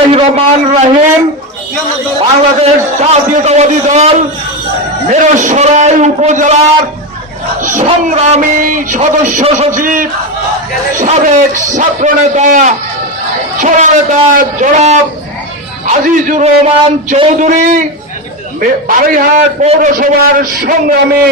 বিসমিল্লাহির রহমানির রহিম। বাংলাদেশ জাতীয়তাবাদী দল মিরসরাই উপজেলার সংগ্রামী সদস্য সচিব, সাবেক ছাত্রনেতা নেতা জনাব আজিজুর রহমান চৌধুরী, বারৈহাট পৌরসভার সংগ্রামী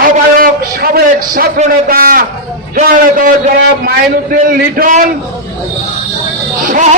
আহ্বায়ক, সাবেক ছাত্রনেতা জননেতা জনাব মাইনুদ্দিন লিটন সহ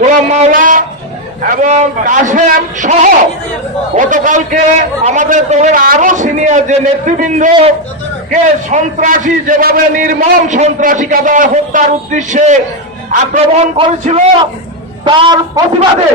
গোলাম মাওলা এবং কাশেম সহ গতকালকে আমাদের দলের আরো সিনিয়র যে নেতৃবৃন্দ কে সন্ত্রাসী যেভাবে নির্মম সন্ত্রাসী কাদায় হত্যার উদ্দেশ্যে আক্রমণ করেছিল, তার প্রতিবাদে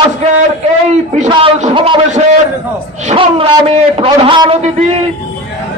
আজকের এই বিশাল সমাবেশের সংগ্রামী প্রধান অতিথি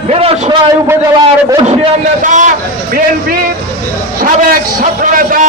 মিরসরাই উপজেলার বর্ষিয়ান নেতা, বিএনপির সাবেক ছাত্রনেতা,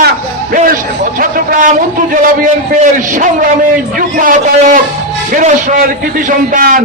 চট্টগ্রাম উত্তর জেলা বিএনপির সংগ্রামী যুগ্ম আহ্বায়ক, মিরসরাইয়ের কৃতি সন্তান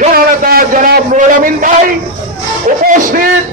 জননেতা জনাব নুরুল আমিন ভাই উপস্থিত।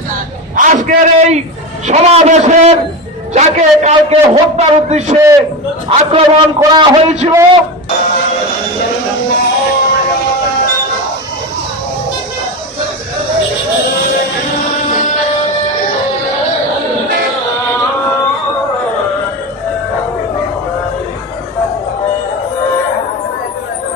আজকের এই সমাবেশের যাকে কালকে হত্যার উদ্দেশ্যে আক্রমণ করা হয়েছিল,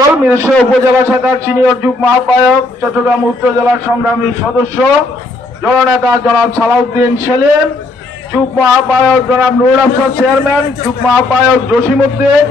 দল মিরসরাই উপজেলা শাখার সিনিয়র যুগ্ম আহ্বায়ক, চট্টগ্রাম উত্তর জেলার সংগ্রামী সদস্য জননেতা জনাব সালাউদ্দিন সেলিম, যুগ্ম আহ্বায়ক জনাব নুরুল আফসার চেয়ারম্যান, যুগ্ম আহ্বায়ক জসিমউদ্দিন,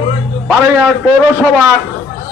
বারৈহাট পৌরসভার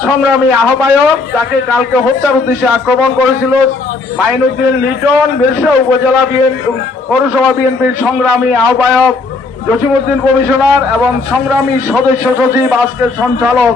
সংগ্রামী আহ্বায়ক যাকে কালকে হত্যার উদ্দেশ্যে আক্রমণ করেছিল মাইনুদ্দিন লিটন, মিরসরাই উপজেলা পৌরসভা বিএনপির সংগ্রামী আহ্বায়ক জসিমউদ্দিন কমিশনার এবং সংগ্রামী সদস্য সচিব আজকের সঞ্চালক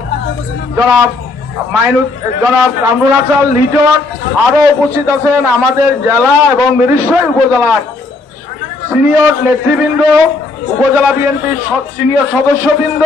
জনাব কামরুল হাসান লিটন। আরো উপস্থিত আছেন আমাদের জেলা এবং মিরসরাই উপজেলার সিনিয়র নেতৃবৃন্দ, উপজেলা বিএনপির সিনিয়র সদস্যবৃন্দ,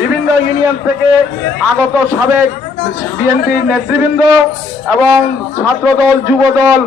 বিভিন্ন ইউনিয়ন থেকে আগত সাবেক বিএনপির নেতৃবৃন্দ এবং ছাত্রদল, যুবদল,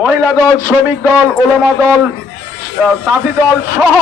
মহিলা দল, শ্রমিক দল, ওলামা দল, তাঁতি দল সহ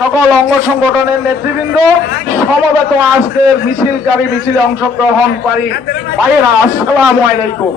সকল অঙ্গ সংগঠনের নেতৃবৃন্দ সমবেত আজকের মিছিলে অংশগ্রহণকারী ভাইয়েরা, আসসালামু আলাইকুম।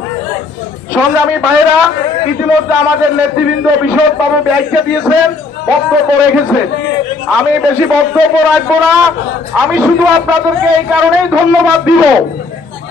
সংগ্রামী ভাইয়েরা, ইতিমধ্যে আমাদের নেতৃবৃন্দ বিশদভাবে ব্যাখ্যা দিয়েছেন, বক্তব্য রেখেছেন। আমি বেশি বক্তব্য রাখবো না। আমি শুধু আপনাদেরকে এই কারণেই ধন্যবাদ দিব,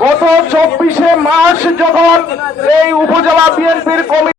গত 24শে মার্চ যখন এই উপজেলা বিএনপির কমিটি